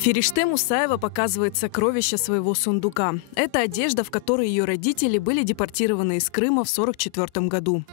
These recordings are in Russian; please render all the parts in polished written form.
Фериште Мусаева показывает сокровища своего сундука. Это одежда, в которой ее родители были депортированы из Крыма в 1944 году.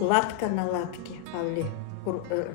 Латка на латке,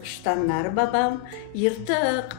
штаннар бабам, йыртык,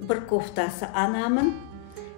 бір кофтасы анамын,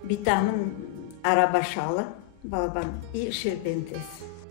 битамын арабашалы бабам и шербентес.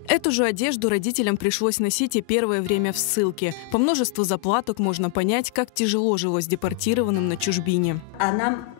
Эту же одежду родителям пришлось носить и первое время в ссылке. По множеству заплаток можно понять, как тяжело жилось депортированным на чужбине. Анам,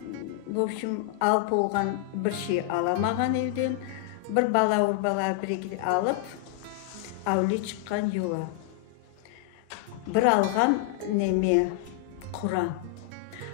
в общем, алып болған бір şey аламаған evден, бір бала урбала бірекет алып, әуле шыққан юла. Бір алған неме Құран.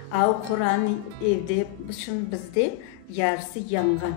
Ау Құран evde, bizde yarısı yanған.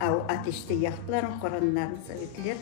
Ау ateşte яқтыларын, Құранларын советлер.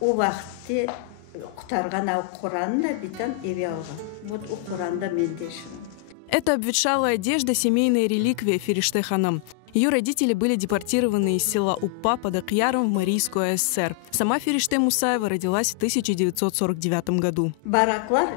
O вақытте құтарған ау Құранын да битан еве алған. Вот о Құранда менде шын. Это обветшалая одежда – семейная реликвия Фериште ханым. Ее родители были депортированы из села Уппа под Акьяром в Марийскую ССР. Сама Фериште Мусаева родилась в 1949 году. Бараклар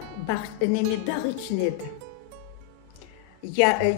немедағы içinеді.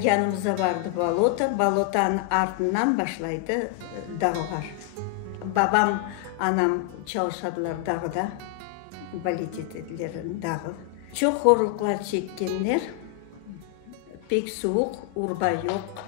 Yanımıza vardı balota, balotanın ardından başlaydı dağlar. Babam, anam çalışadılar dağda, balet ettiler dağı. Çok horluklar çekkenler, pek soğuk, urba yok.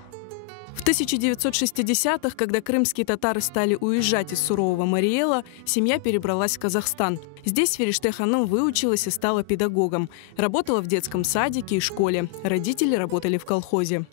В 1960-х, когда крымские татары стали уезжать из сурового Мариэла, семья перебралась в Казахстан. Здесь Фериште ханым выучилась и стала педагогом. Работала в детском садике и школе. Родители работали в колхозе.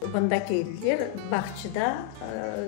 Бында келділер, бақшыда,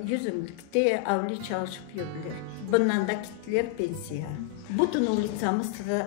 yüzümlükte avli çalışıp yürüdüler. Bundan da gittiler пенсия. Bütün улицамыз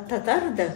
татарды,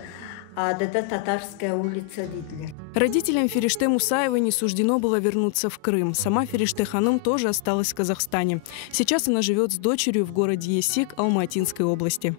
адада Татарская улица дейділер. Родителям Фериште Мусаевой не суждено было вернуться в Крым. Сама Фериште ханым тоже осталась в Казахстане. Сейчас она живет с дочерью в городе Есик Алматинской области.